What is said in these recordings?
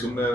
ಸುಮ್ಮನೆ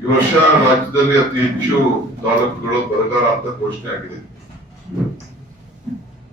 ಈ ವರ್ಷ ರಾಜ್ಯದಲ್ಲಿ ಅತಿ ಹೆಚ್ಚು ತಾಲೂಕುಗಳು ಬರಗಾಲ ಅಂತ ಘೋಷಣೆ ಆಗಿದೆ.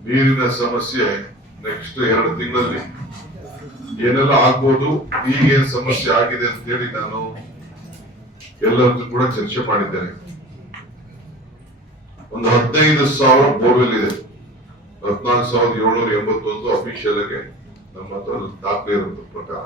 ನೀರಿನ ಸಮಸ್ಯೆ ನೆಕ್ಸ್ಟ್ 2 ತಿಂಗಳಲ್ಲಿ ಏನೆಲ್ಲ ಆಗ್ಬೋದು, ಈಗೇನ್ ಸಮಸ್ಯೆ ಆಗಿದೆ ಅಂತ ಹೇಳಿ ನಾನು ಎಲ್ಲರದ್ದು ಕೂಡ ಚರ್ಚೆ ಮಾಡಿದ್ದೇನೆ. ಒಂದು 15,000 ಬೋರ್ವೆಲ್ ಇದೆ, 14,781 ಅಫಿಷಿಯಲ್ ಆಗಿ ನಮ್ಮ ಹತ್ರ ದಾಖಲೆ ಇರೋದ್ರ ಪ್ರಕಾರ.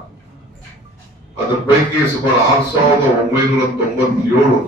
ಅದ್ರ ಪೈಕಿ ಸುಮಾರು 6,997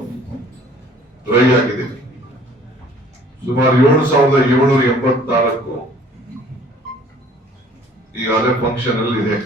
ಡ್ರೈ ಆಗಿದೆ. ಸುಮಾರು 7,784 ಈಗಾಗಲೇ ಫಂಕ್ಷನ್ ಅಲ್ಲಿ ಇದೆ.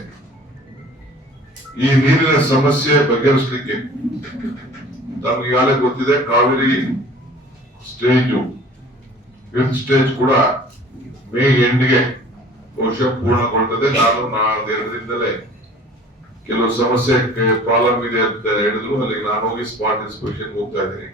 ಈ ನೀರಿನ ಸಮಸ್ಯೆ ಬಗೆಹರಿಸಲಿಕ್ಕೆ ನಮ್ಗೆ ಈಗಾಗಲೇ ಗೊತ್ತಿದೆ, ಕಾವೇರಿ ಸ್ಟೇಜ್ 5th ಸ್ಟೇಜ್ ಕೂಡ ಮೇ ಎಂಡ್ಗೆ ಬಹುಶಃ ಪೂರ್ಣಗೊಳ್ತದೆ. ನಾನು 2 ದಿನದಲ್ಲೇ ಕೆಲವು ಸಮಸ್ಯೆ ಪ್ರಾಬ್ಲಮ್ ಇದೆ ಅಂತ ಹೇಳಿದ್ರು, ಅಲ್ಲಿಗೆ ನಾನು ಹೋಗಿ ಸ್ಪಾಟ್ ಇನ್ಸ್ಪೆಕ್ಷನ್ ಹೋಗ್ತಾ ಇದ್ದೀನಿ.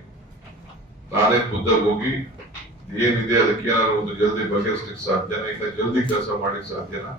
ನಾನೇ ಖುದ್ದಾಗಿ ಹೋಗಿ ಏನಿದೆ ಅದಕ್ಕೆ ಏನಾದ್ರು ಒಂದು ಜಲ್ದಿ ಬಗೆಹರಿಸಲಿಕ್ಕೆ ಸಾಧ್ಯನಾ, ಇಲ್ಲ ಜಲ್ದಿ ಕೆಲಸ ಮಾಡ್ಲಿಕ್ಕೆ ಸಾಧ್ಯನಾ,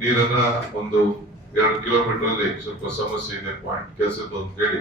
ನೀರನ್ನ ಒಂದು 2 ಕಿಲೋಮೀಟರ್ ಅಲ್ಲಿ ಸ್ವಲ್ಪ ಸಮಸ್ಯೆ ಇದೆ ಪಾಯಿಂಟ್ ಕೆಲಸದ್ದು ಅಂತ ಹೇಳಿ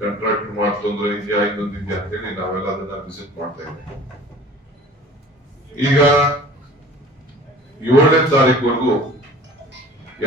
ಕಾಂಟ್ರಾಕ್ಟ್ ಮಾಡ್ತಂದ್ರೆ ಇದೆಯಾ ಇನ್ನೊಂದು ಇದೆಯಾ ಅಂತ ಹೇಳಿ ನಾವೆಲ್ಲ ಅದನ್ನ ವಿಸಿಟ್ ಮಾಡ್ತಾ ಇದ್ದೇವೆ. ಈಗ 7ನೇ ತಾರೀಕುವರೆಗೂ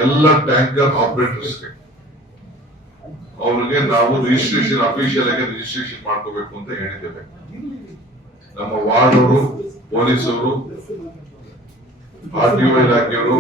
ಎಲ್ಲ ಟ್ಯಾಂಕರ್ ಆಪರೇಟರ್ಸ್ಗೆ ಅವ್ರಿಗೆ ನಾವು ರಿಜಿಸ್ಟ್ರೇಷನ್ ಅಫಿಷಿಯಲ್ ಆಗಿ ರಿಜಿಸ್ಟ್ರೇಷನ್ ಮಾಡ್ಕೋಬೇಕು ಅಂತ ಹೇಳಿದ್ದೇವೆ. ನಮ್ಮ ವಾರ್ಡ್ ಅವರು, ಪೊಲೀಸ್ ಅವರು, RTO ಇಲಾಖೆಯವರು,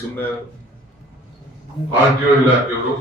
ಸುಮ್ಮನೆ RTO ಇಲಾಖೆಯವರು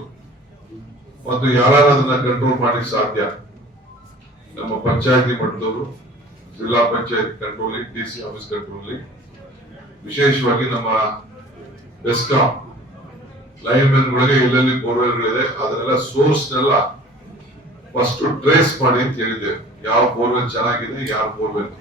ಮತ್ತು ಯಾರು ಅದನ್ನ ಕಂಟ್ರೋಲ್ ಮಾಡ್ಲಿಕ್ಕೆ ಸಾಧ್ಯ, ನಮ್ಮ ಪಂಚಾಯತಿ ಮಟ್ಟದವರು, ಜಿಲ್ಲಾ panchayat controlling, DC office controlling, ವಿಶೇಷವಾಗಿ ನಮ್ಮ ಬೆಸ್ಕಾಂ ಲೈನ್ ಮೆನ್ ಗಳಿಗೆ ಎಲ್ಲೆಲ್ಲಿ ಬೋರ್ವೆಲ್ಗಳಿದೆ ಅದನ್ನೆಲ್ಲ ಸೋರ್ಸ್ನೆಲ್ಲ ಫಸ್ಟ್ ಟ್ರೇಸ್ ಮಾಡಿ ಅಂತ ಹೇಳಿದ್ದೇವೆ. ಯಾವ ಬೋರ್ವೆಲ್ ಚೆನ್ನಾಗಿದೆ, ಯಾವ ಬೋರ್ವೆಲ್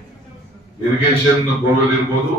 ಇರಿಗೇಷನ್ ಬೋರ್ವೆಲ್ ಇರ್ಬೋದು,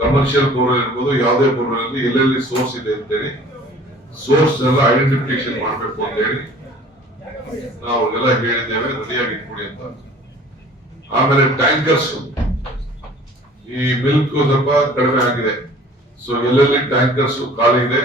ಕಮರ್ಷಿಯಲ್ ಬೋರ್ವೆಲ್ ಇರ್ಬೋದು, ಯಾವುದೇ ಬೋರ್ವೆಲ್ ಅಲ್ಲಿ ಎಲ್ಲೆಲ್ಲಿ ಸೋರ್ಸ್ ಇದೆ ಅಂತೇಳಿ ಸೋರ್ಸ್ ನೆಲ್ಲ ಐಡೆಂಟಿಫಿಕೇಶನ್ ಮಾಡಬೇಕು ಅಂತ ಹೇಳಿ ನಾವು ಅವ್ರಿಗೆಲ್ಲ ಹೇಳಿದ್ದೇವೆ, ರೆಡಿಯಾಗಿ ಇಟ್ಕೊಡಿ ಅಂತ. ಆಮೇಲೆ ಟ್ಯಾಂಕರ್ಸ್, ಈ ಮಿಲ್ಕ್ ಸ್ವಲ್ಪ ಕಡಿಮೆ ಆಗಿದೆ, ಸೊ ಎಲ್ಲೆಲ್ಲಿ ಟ್ಯಾಂಕರ್ಸ್ ಖಾಲಿ ಇದೆ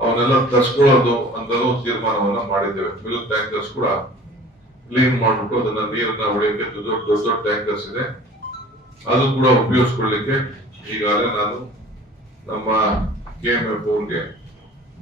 ಅವನ್ನೆಲ್ಲ ತರ್ಸ್ಕೊಳ್ಳೋದು ಅಂತ ತೀರ್ಮಾನವನ್ನ ಮಾಡಿದ್ದೇವೆ. ಮಿಲ್ಕ್ ಟ್ಯಾಂಕರ್ಸ್ ಕೂಡ ಕ್ಲೀನ್ ಮಾಡ್ಬಿಟ್ಟು ಅದನ್ನ ನೀರನ್ನ ಹೊಡೆಯಕ್ಕೆ ದೊಡ್ಡ ದೊಡ್ಡ ಟ್ಯಾಂಕರ್ಸ್ ಇದೆ, ಅದು ಕೂಡ ಉಪಯೋಗಿಸ್ಕೊಳ್ಳಿಕ್ಕೆ ಈಗಾಗಲೇ ನಾನು ನಮ್ಮ KMF ಅವ್ರಿಗೆ,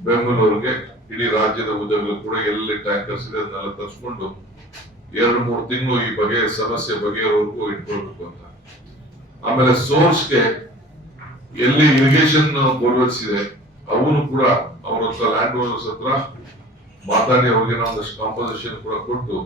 ಬೆಂಗಳೂರಿಗೆ, ಇಡೀ ರಾಜ್ಯದ ಉದ್ಯೋಗಗಳು ಕೂಡ ಎಲ್ಲಿ ಟ್ಯಾಂಕರ್ಸ್ ಇದೆ ಅದನ್ನೆಲ್ಲ ತರಿಸ್ಕೊಂಡು 2-3 ತಿಂಗಳು ಈ ಬಗೆ ಸಮಸ್ಯೆ ಬಗೆಯವರೆಗೂ ಇಟ್ಕೊಳ್ಬೇಕು ಅಂತ. ಆಮೇಲೆ ಸೋರ್ಸ್ಗೆ ಎಲ್ಲಿ ಇರಿಗೇಷನ್ ಬೋರ್ವೆಲ್ಸ್ ಇದೆ ಅವನು ಕೂಡ ಅವ್ರ ಹತ್ರ ಲ್ಯಾಂಡ್ ಓನರ್ಸ್ ಹತ್ರ ಮಾತಾಡಿ ಅವ್ರಿಗೆ ಒಂದಷ್ಟು ಕಾಂಪೋಸಿಷನ್ ಕೂಡ ಕೊಟ್ಟು,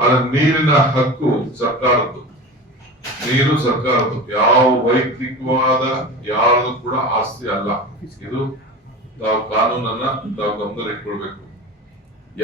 ಆದ್ರೆ ನೀರಿನ ಹಕ್ಕು ಸರ್ಕಾರದ್ದು, ನೀರು ಸರ್ಕಾರದ್ದು, ಯಾವ ವೈಯಕ್ತಿಕವಾದ ಯಾರದು ಕೂಡ ಆಸ್ತಿ ಅಲ್ಲ. ಇದು ನಾವು ಕಾನೂನನ್ನ ನಾವು ಗಮನದಲ್ಲಿ ಇಟ್ಕೊಳ್ಬೇಕು.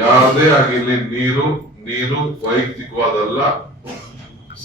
ಯಾವುದೇ ಆಗಿರ್ಲಿ ನೀರು ವೈಯಕ್ತಿಕವಾದಲ್ಲ,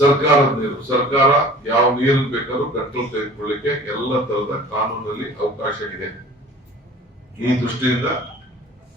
ಸರ್ಕಾರದ ನೀರು. ಸರ್ಕಾರ ಯಾವ ನೀರನ್ನು ಬೇಕಾದ್ರೂ ಕಂಟ್ರೋಲ್ ತೆಗೆದುಕೊಳ್ಳಿಕ್ಕೆ ಎಲ್ಲ ತರದ ಕಾನೂನಲ್ಲಿ ಅವಕಾಶ ಇದೆ. ಈ ದೃಷ್ಟಿಯಿಂದ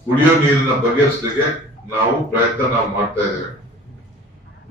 ಕುಡಿಯೋ ನೀರಿನ ಬಗೆಹರಿಸಲಿಕ್ಕೆ ನಾವು ಪ್ರಯತ್ನ ಮಾಡ್ತಾ ಇದ್ದೇವೆ.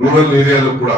ರೂರಲ್ ಏರಿಯಾದಲ್ಲೂ ಕೂಡ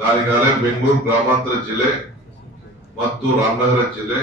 ನಾನೀಗಾಗಲೇ ಬೆಂಗಳೂರು ಗ್ರಾಮಾಂತರ ಜಿಲ್ಲೆ ಮತ್ತು ರಾಮನಗರ ಜಿಲ್ಲೆ,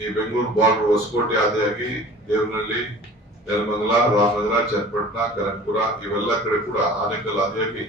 ಈ ಬೆಂಗಳೂರು ಬಾರ್ಡರ್ ಹೊಸಕೋಟೆ ಆದಿಯಾಗಿ ದೇವನಹಳ್ಳಿ, ನೆಲಮಂಗಲ, ರಾಮನಗರ, ಚನ್ನಪಟ್ಟಣ, ಕನಕಪುರ ಇವೆಲ್ಲ ಕಡೆ ಕೂಡ ಆನೇಕಲ್ ಆದಿಯಾಗಿ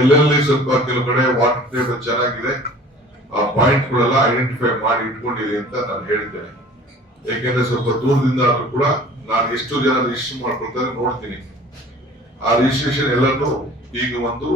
ಎಲ್ಲೆಲ್ಲಿ ಸ್ವಲ್ಪ ಕೆಲವು ಕಡೆ ವಾಟರ್ ಟೇಬಲ್ ಚೆನ್ನಾಗಿದೆ ಆ ಪಾಯಿಂಟ್ ಗಳೆಲ್ಲ ಐಡೆಂಟಿಫೈ ಮಾಡಿ ಇಟ್ಕೊಂಡಿರಿ ಅಂತ ನಾನು ಹೇಳಿದ್ದೇನೆ. ಯಾಕೆಂದ್ರೆ ಸ್ವಲ್ಪ ದೂರದಿಂದ ಆದ್ರೂ ಕೂಡ ನಾನು ಎಷ್ಟು ಜನ ರಿಜಿಸ್ಟರ್ ಮಾಡ್ಕೊಳ್ತಾರೆ ನೋಡ್ತೀನಿ. ಆ ರಿಜಿಸ್ಟ್ರೇಷನ್ ಎಲ್ಲರೂ ಈಗ ಒಂದು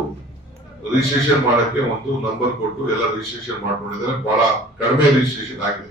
ರಿಜಿಸ್ಟ್ರೇಷನ್ ಮಾಡಕ್ಕೆ ಒಂದು ನಂಬರ್ ಕೊಟ್ಟು ಎಲ್ಲ ರಿಜಿಸ್ಟ್ರೇಷನ್ ಮಾಡ್ಕೊಂಡಿದ್ದಾರೆ. ಬಹಳ ಕಡಿಮೆ ರಿಜಿಸ್ಟ್ರೇಷನ್ ಆಗಿದೆ,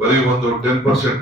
ಬರೀ ಒಂದು 10%,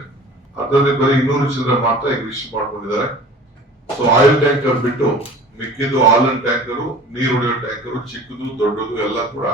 ಅದರಲ್ಲಿ ಬರೀ 200 ಚಿಲ್ಲರೆ ಮಾತ್ರ ಈಗ ರಿಜಿಸ್ಟರ್ ಮಾಡ್ಕೊಂಡಿದ್ದಾರೆ. ಸೊ ಆಯಿಲ್ ಟ್ಯಾಂಕರ್ ಬಿಟ್ಟು ಮಿಕ್ಕಿದ್ದು ಆಲನ್ ಟ್ಯಾಂಕರು, ನೀರು ಹೊಡೆಯೋ ಟ್ಯಾಂಕರು, ಚಿಕ್ಕದು ದೊಡ್ಡದು ಎಲ್ಲ ಕೂಡ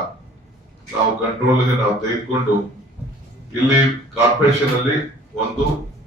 ನಾವು ಕಂಟ್ರೋಲ್ಗೆ ನಾವು ತೆಗೆದುಕೊಂಡು ಇಲ್ಲಿ ಕಾರ್ಪೊರೇಷನ್ ಅಲ್ಲಿ ಒಂದು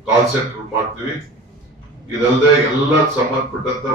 ಕಾಲ್ ಸೆಂಟರ್ ಮಾಡ್ತೀವಿ. ಇದಲ್ಲದೆ ಎಲ್ಲ ಸಂಬಂಧಪಟ್ಟಂತ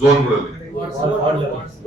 ಝೋನ್ಗಳಲ್ಲಿ,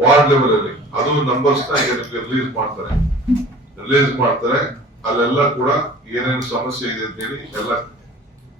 ವಾರ್ಡ್ ಲೆವೆಲ್ ಅಲ್ಲಿ ಅದು ನಂಬರ್ಸ್ ನ ಈಗ ರಿಲೀಸ್ ಮಾಡ್ತಾರೆ. ಅಲ್ಲೆಲ್ಲ ಕೂಡ ಏನೇನು ಸಮಸ್ಯೆ ಇದೆ ಅಂತ ಹೇಳಿ ಎಲ್ಲ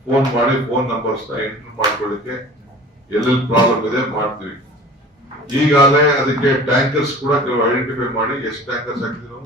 ಫೋನ್ ಮಾಡಿ ಫೋನ್ ನಂಬರ್ಸ್ ನ ಎಂಟರ್ ಮಾಡ್ಕೊಳ್ಳಿಕ್ಕೆ ಎಲ್ಲೆಲ್ಲಿ ಪ್ರಾಬ್ಲಮ್ ಇದೆ ಮಾಡ್ತೀವಿ. ಈಗಾಗಲೇ ಅದಕ್ಕೆ ಟ್ಯಾಂಕರ್ಸ್ ಕೂಡ ಕೆಲವು ಐಡೆಂಟಿಫೈ ಮಾಡಿ ಎಷ್ಟು ಟ್ಯಾಂಕರ್ಸ್ ಹಾಕಿದ್ವಿ ನಾವು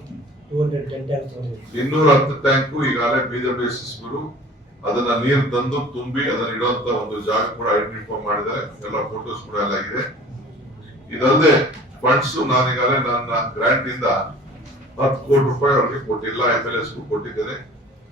210 ಟ್ಯಾಂಕು ಈಗಾಗಲೇ BWSS ಅದನ್ನ ನೀರು ತಂದು ತುಂಬಿ ಅದನ್ನ ಇಡುವಂತ ಒಂದು ಜಾಗ ಕೂಡ ಐಡೆಂಟಿಫೈ ಮಾಡಿದ್ದಾರೆ. ಎಲ್ಲ ಫೋಟೋಸ್ ಕೂಡ ಎಲ್ಲ ಇದೆ. ಇದಲ್ಲದೆ ಫಂಡ್ಸ್ ನಾನೀಗಾಗಲೇ ನನ್ನ ಗ್ರಾಂಟ್ ಇಂದ 10 ಕೋಟಿ ರೂಪಾಯಿ ಅವರಿಗೆ ಕೊಟ್ಟಿಲ್ಲ, MLS ಕೊಟ್ಟಿದ್ದೇನೆ.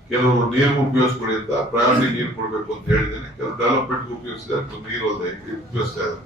ಕೆಲವರು ನೀರಿಗೂ ಉಪಯೋಗಿಸ್ಕೊಡಿ ಅಂತ, ಪ್ರಯಾರಿಟಿ ನೀರು ಕೊಡ್ಬೇಕು ಅಂತ ಹೇಳಿದ್ದೇನೆ. ಕೆಲವು ಡೆವಲಪ್ಮೆಂಟ್ ಉಪಯೋಗಿಸಿದ್ದಾರೆ, ನೀರು ಅಲ್ಲದೆ ಉಪಯೋಗಿಸ್ತಾ ಇದ್ದಾರೆ.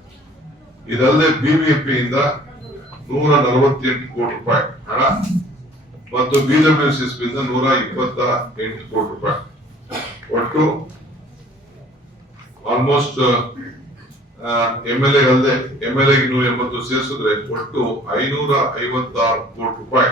ಇದಲ್ಲದೆ BBMP ಇಂದ 148 ಕೋಟಿ ರೂಪಾಯಿ ಹಣ ಮತ್ತು BWCSP ಇಂದ 128 ಕೋಟಿ ರೂಪಾಯಿ, ಒಟ್ಟು ಆಲ್ಮೋಸ್ಟ್ MLA ಅಲ್ಲದೆ MLA 180 ಸೇರಿಸಿದ್ರೆ ಒಟ್ಟು 556 ಕೋಟಿ ರೂಪಾಯಿ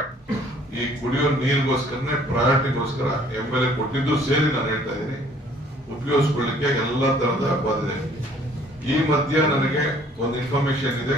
ಈ ಕುಡಿಯೋ ನೀರಿಗೋಸ್ಕರನೇ ಪ್ರಯಾರಿಟಿಗೋಸ್ಕರ MLA ಕೊಟ್ಟಿದ್ದು ಸೇರಿ ನಾನು ಹೇಳ್ತಾ ಇದ್ದೀನಿ, ಉಪಯೋಗಿಸ್ಕೊಳ್ಳಿಕ್ಕೆ ಎಲ್ಲ ತರದ ಬಂದಿದೆ. ಈ ಮಧ್ಯ ನನಗೆ ಒಂದು ಇನ್ಫಾರ್ಮೇಶನ್ ಇದೆ,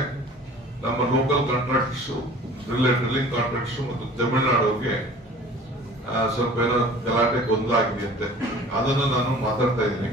ನಮ್ಮ ಲೋಕಲ್ ಕಾಂಟ್ರಾಕ್ಟರ್ಸ್ ಡ್ರಿಲ್ಲಿಂಗ್ ಕಾಂಟ್ರಾಕ್ಟರ್ಸ್ ಮತ್ತು ತಮಿಳುನಾಡಿಗೆ ಸ್ವಲ್ಪ ಏನೋ ಗಲಾಟೆ ಗೊಂದಲ ಆಗಿದೆ ಅಂತೆ. ಅದನ್ನು ನಾನು ಮಾತಾಡ್ತಾ ಇದ್ದೀನಿ,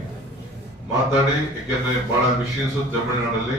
ಮಾತಾಡಿ, ಯಾಕೆಂದ್ರೆ ಬಹಳ ಮಿಷಿನ್ಸ್ ತಮಿಳುನಾಡಲ್ಲಿ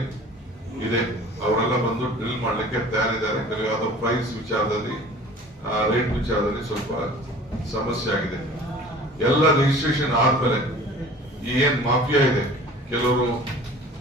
ಇದೆ, ಅವರೆಲ್ಲ ಬಂದು ಡ್ರಿಲ್ ಮಾಡ್ಲಿಕ್ಕೆ ತಯಾರಿದ್ದಾರೆ. ಯಾವುದೋ ಪ್ರೈಸ್ ವಿಚಾರದಲ್ಲಿ, ರೇಟ್ ವಿಚಾರದಲ್ಲಿ ಸ್ವಲ್ಪ ಸಮಸ್ಯೆ ಆಗಿದೆ. ಎಲ್ಲ ರಿಜಿಸ್ಟ್ರೇಷನ್ ಆದ್ಮೇಲೆ ಏನ್ ಮಾಫಿಯಾ ಇದೆ, ಕೆಲವರು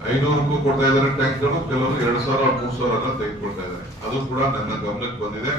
500ಕ್ಕೂ ಕೊಡ್ತಾ ಇದ್ದಾರೆ ಟ್ಯಾಂಕರ್, ಕೆಲವರು 2000 3000 ಎಲ್ಲ ತೆಗೆದುಕೊಳ್ತಾ ಇದ್ದಾರೆ. ಅದು ಕೂಡ ನನ್ನ ಗಮನಕ್ಕೆ ಬಂದಿದೆ.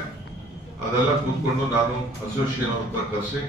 ಅದೆಲ್ಲ ಕೂತ್ಕೊಂಡು ನಾನು ಅಸೋಸಿಯೇಷನ್ ಅವ್ರ ಹತ್ರ ಕರೆಸಿ,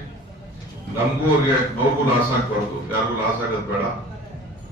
ನಮಗೂ ಅವ್ರಿಗೂ ಲಾಸ್ ಆಗ್ಬಾರ್ದು, ಯಾರಿಗೂ ಲಾಸ್ ಆಗೋದು ಬೇಡ,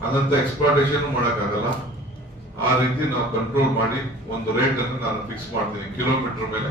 ಅದಂತ ಎಕ್ಸ್ಪ್ಲಾಟೇಷನ್ ಮಾಡಕ್ಕಾಗಲ್ಲ. ಆ ರೀತಿ ನಾವು ಕಂಟ್ರೋಲ್ ಮಾಡಿ ಒಂದು ರೇಟ್ ಅನ್ನು ನಾನು ಫಿಕ್ಸ್ ಮಾಡ್ತೀನಿ. ಕಿಲೋಮೀಟರ್ ಮೇಲೆ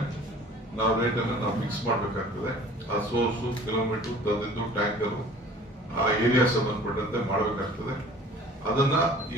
ನಾವು ರೇಟ್ ಅನ್ನು ನಾವು ಫಿಕ್ಸ್ ಮಾಡ್ಬೇಕಾಗ್ತದೆ. ಆ ಸೋರ್ಸು, ಕಿಲೋಮೀಟರ್, ತಂದಿದ್ದು, ಟ್ಯಾಂಕರ್, ಆ ಏರಿಯಾ ಸಂಬಂಧಪಟ್ಟಂತೆ ಮಾಡಬೇಕಾಗ್ತದೆ. ಅದನ್ನ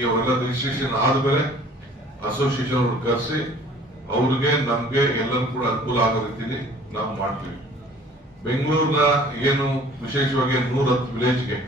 ಅವರೆಲ್ಲ ರಿಜಿಸ್ಟ್ರೇಷನ್ ಆದ್ಮೇಲೆ ಅಸೋಸಿಯೇಷನ್ ಅವ್ರು ಕರೆಸಿ ಅವ್ರಿಗೆ ನಮ್ಗೆ ಎಲ್ಲರೂ ಕೂಡ ಅನುಕೂಲ ಆಗೋ ರೀತಿಲಿ ನಾವು ಮಾಡ್ತೀವಿ. ಬೆಂಗಳೂರಿನ ಏನು ವಿಶೇಷವಾಗಿ 110 ವಿಲೇಜ್ಗೆ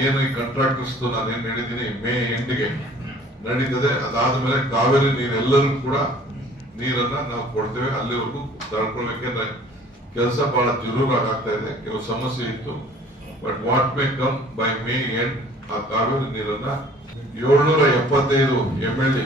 ಏನು ಈ ಕಾಂಟ್ರಾಕ್ಟರ್ಸ್ ನಾನು ಏನ್ ಹೇಳಿದ್ದೀನಿ ಮೇ ಎಂಡ್ಗೆ ನಡೀತದೆ. ಅದಾದ್ಮೇಲೆ ಕಾವೇರಿ ನೀರೆಲ್ಲರಿಗೂ ಕೂಡ ನೀರನ್ನ ನಾವು ಕೊಡ್ತೇವೆ. ಅಲ್ಲಿವರೆಗೂ ತಡ್ಕೊಳ್ಳೋಕೆ ಕೆಲಸ ಬಹಳ ಜರೂರಾಗಿ ಆಗ್ತಾ ಇದೆ. ಕೆಲವು ಸಮಸ್ಯೆ ಇತ್ತು, but what may come by May end ಆ ಕಾವೇರಿ ನೀರನ್ನ 775 MLD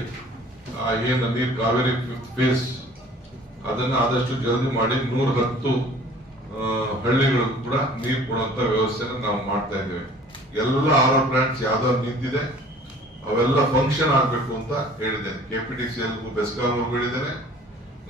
ಏನು ನೀರು ಕಾವೇರಿ ಫೇಸ್ ಅದನ್ನ ಆದಷ್ಟು ಜಲ್ದಿ ಮಾಡಿ 110 ಹಳ್ಳಿಗಳಿಗೂ ಕೂಡ ನೀರು ಕೊಡುವಂತ ವ್ಯವಸ್ಥೆನ ನಾವು ಮಾಡ್ತಾ ಇದ್ದೇವೆ. ಎಲ್ಲ RO ಪ್ಲಾಂಟ್ಸ್ ಯಾವ್ದಾದ್ರು ನಿಂತಿದೆ ಅವೆಲ್ಲ ಫಂಕ್ಷನ್ ಆಗ್ಬೇಕು ಅಂತ ಹೇಳಿದ್ದೇನೆ. KPTCL ಬೆಸ್ಕಾಂ ಅವ್ರಿಗೂ ಹೇಳಿದ್ದೇನೆ,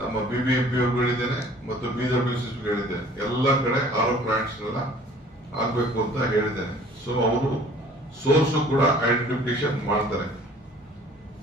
ನಮ್ಮ BBMP ಅವ್ರಿಗೂ ಹೇಳಿದ್ದೇನೆ ಮತ್ತು BWCSP ಹೇಳಿದ್ದೇನೆ. ಎಲ್ಲ ಕಡೆ RO ಪ್ಲಾಂಟ್ಸ್ ಎಲ್ಲ ಆಗ್ಬೇಕು ಅಂತ ಹೇಳಿದ್ದೇನೆ. ಸೊ ಅವರು ಸೋರ್ಸ್ ಕೂಡ ಐಡೆಂಟಿಫಿಕೇಶನ್ ಮಾಡ್ತಾರೆ.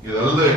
ಇದಲ್ಲದೆ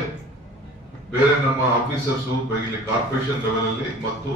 ಬೇರೆ ನಮ್ಮ ಆಫೀಸರ್ಸ್ ಇಲ್ಲಿ ಕಾರ್ಪೊರೇಷನ್ ಲೆವೆಲ್ ಅಲ್ಲಿ ಮತ್ತು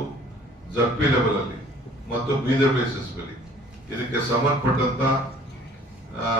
ZP ಲೆವೆಲ್ ಅಲ್ಲಿ ಮತ್ತು BWCSP ಅಲ್ಲಿ ಇದಕ್ಕೆ ಸಂಬಂಧಪಟ್ಟಂತ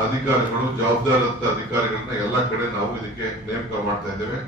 ಅಧಿಕಾರಿಗಳು, ಜವಾಬ್ದಾರಿಯುತ ಅಧಿಕಾರಿಗಳನ್ನ ಎಲ್ಲ ಕಡೆ ನಾವು ಇದಕ್ಕೆ ನೇಮಕ ಮಾಡ್ತಾ ಇದ್ದೇವೆ.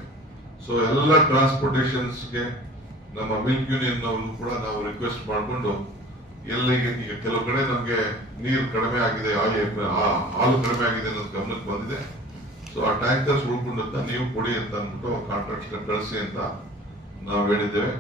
ಸೊ ಎಲ್ಲ ಟ್ರಾನ್ಸ್ಪೋರ್ಟೇಷನ್ಸ್ಗೆ ನಮ್ಮ ಮಿಲ್ಕ್ ಯೂನಿಯನ್ ಅವರು ಕೂಡ ನಾವು ರಿಕ್ವೆಸ್ಟ್ ಮಾಡಿಕೊಂಡು, ಎಲ್ಲಿಗೆ ಈಗ ಕೆಲವು ಕಡೆ ನಮ್ಗೆ ನೀರು ಕಡಿಮೆ ಆಗಿದೆ, ಹಾಲು ಕಡಿಮೆ ಆಗಿದೆ ಅನ್ನೋದು ಗಮನಕ್ಕೆ ಬಂದಿದೆ. ಸೊ ಆ ಟ್ಯಾಂಕರ್ಸ್ ಉಳ್ಕೊಂಡಂತ ನೀವು ಕೊಡಿ ಅಂತ ಅಂದ್ಬಿಟ್ಟು ಕಾಂಟ್ರಾಕ್ಟ್ ಕಳಿಸಿ ಅಂತ ನಾವು ಹೇಳಿದ್ದೇವೆ.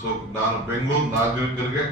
ಸೊ ನಾನು ಬೆಂಗಳೂರು ನಾಗರಿಕರಿಗೆ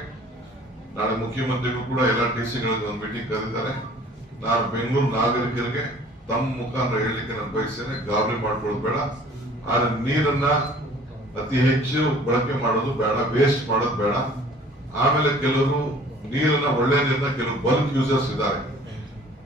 ನಾಳೆ ಮುಖ್ಯಮಂತ್ರಿಗಳು ಕೂಡ ಎಲ್ಲ TCಗಳಿಗೆ ಒಂದು ಮೀಟಿಂಗ್ ಕರೆದಿದ್ದಾರೆ. ನಾನು ಬೆಂಗಳೂರು ನಾಗರಿಕರಿಗೆ ತಮ್ಮ ಮುಖಾಂತರ ಹೇಳಲಿಕ್ಕೆ ನಾನು ಬಯಸ್ತೇನೆ, ಗಾಬರಿ ಮಾಡ್ಕೊಳ್ಳೋದು ಬೇಡ. ಆದ್ರೆ ನೀರನ್ನ ಅತಿ ಹೆಚ್ಚು ಬಳಕೆ ಮಾಡೋದು ಬೇಡ, ವೇಸ್ಟ್ ಮಾಡೋದು ಬೇಡ. ಆಮೇಲೆ ಕೆಲವರು ನೀರನ್ನ ಒಳ್ಳೆ ನೀರನ್ನ ಕೆಲವು ಬಲ್ಕ್ ಯೂಸರ್ಸ್ ಇದ್ದಾರೆ,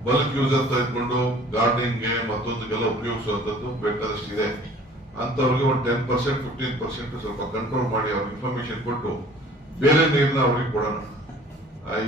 ಬಲ್ಕ್ ಯೂಸರ್ ತೆಗೆದುಕೊಂಡು ಗಾರ್ಡನಿಂಗ್ಗೆ ಮತ್ತೊಂದಕ್ಕೆಲ್ಲ ಉಪಯೋಗಿಸುವಂತದ್ದು ಬೇಕಾದಷ್ಟು ಇದೆ. ಅಂತವ್ರಿಗೆ ಒಂದು 10% 15% ಸ್ವಲ್ಪ ಕಂಟ್ರೋಲ್ ಮಾಡಿ ಅವ್ರಿಗೆ ಇನ್ಫಾರ್ಮೇಶನ್ ಕೊಟ್ಟು ಬೇರೆ ನೀರನ್ನ ಅವ್ರಿಗೆ ಕೊಡೋಣ.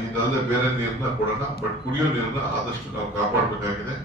ಇದಲ್ಲದೆ ಬೇರೆ ನೀರನ್ನ ಕೊಡೋಣ, ಬಟ್ ಕುಡಿಯೋ ನೀರನ್ನ ಆದಷ್ಟು ನಾವು ಕಾಪಾಡಬೇಕಾಗಿದೆ.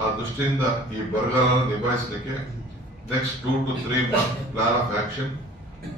ಆ ದೃಷ್ಟಿಯಿಂದ ಈ ಬರಗಾಲನ ನಿಭಾಯಿಸಲಿಕ್ಕೆ next 2 to 3 months plan of action.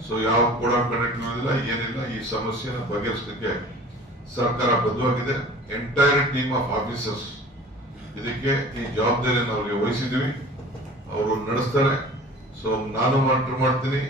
So ಯಾವ ಕೂಡ ಕನೆಕ್ಟ್ ಇರುವುದಿಲ್ಲ, ಏನಿಲ್ಲ, ಈ ಸಮಸ್ಯೆನ ಬಗೆಹರಿಸಲಿಕ್ಕೆ ಸರ್ಕಾರ ಬದ್ಧವಾಗಿದೆ. ಎಂಟೈರ್ ಟೀಮ್ ಆಫ್ ಆಫೀಸರ್ಸ್ ಇದಕ್ಕೆ ಈ ಜವಾಬ್ದಾರಿಯನ್ನು ಅವರಿಗೆ ವಹಿಸಿದ್ವಿ, ಅವರು ನಡೆಸ್ತಾರೆ. ಸೊ ನಾನು ಮಾನಿಟರ್ ಮಾಡ್ತೀನಿ.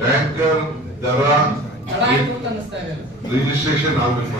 ಟ್ಯಾಂಕರ್ ದರ ರಿಜಿಸ್ಟ್ರೇಷನ್ ಆಗ್ಬೇಕು.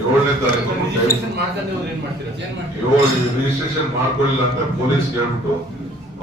7ನೇ ತಾರೀಕು ರಿಜಿಸ್ಟ್ರೇಷನ್ ಮಾಡ್ಕೊಳ್ಳಿಲ್ಲ ಅಂತ ಪೊಲೀಸ್ ಹೇಳ್ಬಿಟ್ಟು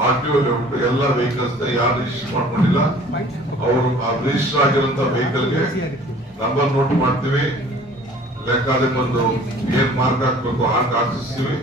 RTO ಹೇಳ್ಬಿಟ್ಟು ಎಲ್ಲ ವೆಹಿಕಲ್ಸ್ ಯಾರು ರಿಜಿಸ್ಟರ್ ಮಾಡ್ಕೊಂಡಿಲ್ಲ ಅವರು ಆ ರಿಜಿಸ್ಟರ್ ಆಗಿರುವಂತ ವೆಹಿಕಲ್ಗೆ ನಂಬರ್ ನೋಟ್ ಮಾಡ್ತೀವಿ, ಲೆಕ್ಕ ಬಂದು ಏನ್ ಮಾರ್ಕ್ ಹಾಕ್ಬೇಕು ಹಾಕಿ ಹಾಕಿಸ್ತೀವಿ.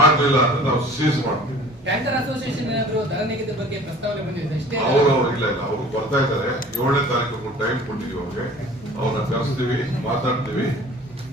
ಆಗ್ಲಿಲ್ಲ ಅಂದ್ರೆ ನಾವು ಸೀಸ್ ಮಾಡ್ತೀವಿ. ಟ್ಯಾಂಕರ್ ಅಸೋಸಿಯೇಷನ್ ಏನಾದ್ರು ದರ ನಿಗದಿ ಬಗ್ಗೆ ಪ್ರಸ್ತಾವನೆ ಬಂದಿದೆ ಅಷ್ಟೇ. ಅವರು ಇಲ್ಲ ಅವರು ಬರ್ತಾ ಇದ್ದಾರೆ. 7ನೇ ತಾರೀಕು ಟೈಮ್ ಕೊಟ್ಟಿದ್ದೀವಿ ಅವ್ರಿಗೆ. ಅವ್ರನ್ನ ಕರೆಸ್ತೀವಿ, ಮಾತಾಡ್ತೀವಿ.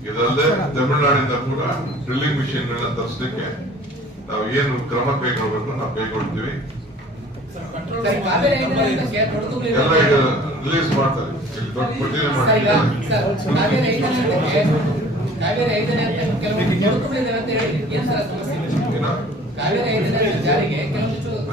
ಇದಲ್ಲದೆ ತಮಿಳುನಾಡಿಂದ ಕೂಡ ಡ್ರಿಲ್ಲಿಂಗ್ ಮಿಷಿನ್ ಗಳನ್ನ ತರಿಸಲಿಕ್ಕೆ ನಾವು ಏನು ಕ್ರಮ ಕೈಗೊಳ್ಳಬೇಕು ನಾವು ಕೈಗೊಳ್ತೀವಿ. ಎಲ್ಲ ಈಗ ರಿಲೀಸ್ ಮಾಡ್ತಾರೆ, ದೊಡ್ಡ ಪಟ್ಟಿನೇ ಮಾಡ್ತಾರೆ.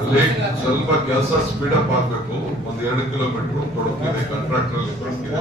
ಅಲ್ಲಿ ಸ್ವಲ್ಪ ಕೆಲಸ ಸ್ಪೀಡ್ ಅಪ್ ಆಗ್ಬೇಕು. 1-2 ಕಿಲೋಮೀಟರ್ ತೊಡಕಿದೆ, ಕಾಂಟ್ರಾಕ್ಟರ್ ಅಲ್ಲಿ ತೊಡಕಿದೆ,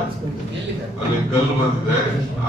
ಅಲ್ಲಿ ಕಲ್ಲು ಬಂದಿದೆ.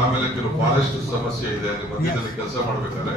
ಆಮೇಲೆ ಕೆಲವು ಫಾರೆಸ್ಟ್ ಸಮಸ್ಯೆ ಇದೆ ಅಲ್ಲಿ ಮಧ್ಯದಲ್ಲಿ ಕೆಲಸ ಮಾಡ್ಬೇಕಾದ್ರೆ.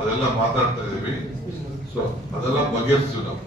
ಅದೆಲ್ಲ ಮಾತಾಡ್ತಾ ಇದೀವಿ. ಸೊ ಅದೆಲ್ಲ ಬಗೆಹರಿಸ್ತೀವಿ ನಾವು.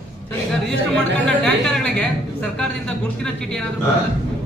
ಈಗ ರಿಜಿಸ್ಟರ್ ಮಾಡ್ಕೊಂಡ ಟ್ಯಾಂಕರ್ಗಳಿಗೆ ಸರ್ಕಾರದಿಂದ ಗುರುತಿನ ಚೀಟಿ ಏನಾದ್ರು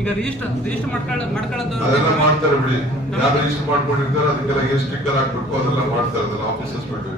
ಈಗ ರಿಜಿಸ್ಟರ್ ಮಾಡ್ಕೊಳ್ಳೋದು ಅದೆಲ್ಲ ಮಾಡ್ತಾರೆ ಬಿಡಿ. ಯಾರು ರಿಜಿಸ್ಟರ್ ಮಾಡ್ಕೊಂಡಿರ್ತಾರೆ ಅದಕ್ಕೆಲ್ಲ ಎಷ್ಟು ಸ್ಟಿಕ್ಕರ್ ಹಾಕ್ಬೇಕು ಅದೆಲ್ಲ ಮಾಡ್ತಾರೆ. ಅದೆಲ್ಲ ಆಫೀಸರ್ಸ್ ಬಿಟ್ಟು.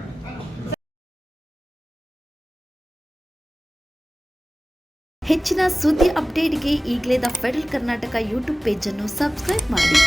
ಹೆಚ್ಚಿನ ಸುದ್ದಿ ಅಪ್ಡೇಟ್ಗೆ ಈಗಲೇ the federal Karnataka YouTube page ಅನ್ನು ಸಬ್ಸ್ಕ್ರೈಬ್ ಮಾಡಿ.